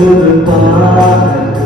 ஒரு பாட்டு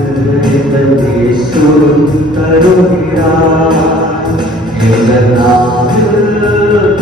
இயேசு தருகிறார். இந்த நாளில்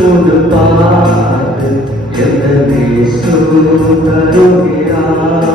ஒரு பாட்டு இயேசு தருகிறார்.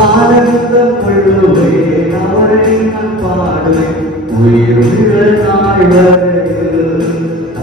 ஆனந்தம் கொள்ளுவேன் அவரை நான் பாடுவேன் உயிருள்ள நாள் வரையில்.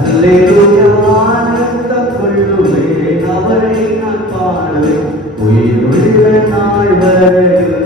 அல்லேலூயா. ஆனந்தம் கொள்ளுவேன் அவரை நான் பாடுவேன் உயிருள்ள நாள் வரையில்.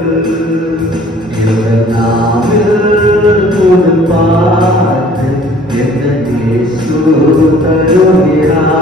இந்த நாவில் புது பாட்டு என் இயேசு தருகிறார்.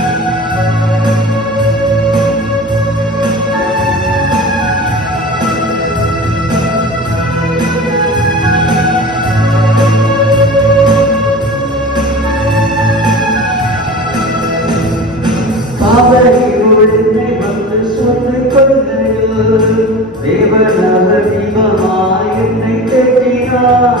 பாவையுடனே வந்து சொல்லிக் கொள்ளையில் தேவனவர் தீபமாய் என்னை தேற்றினார்.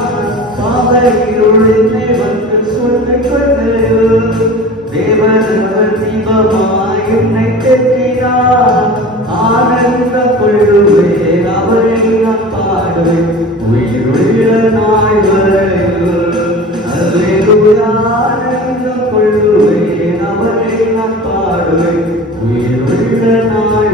பாவையுடனே வந்து சொல்லிக் கொள்ளையில் தேவனவர் தீபமாய் என்னை தேற்றினார். ஆனந்த கொள்ளுவேன் அவரை நான் பாடுவேன் உயிருள்ள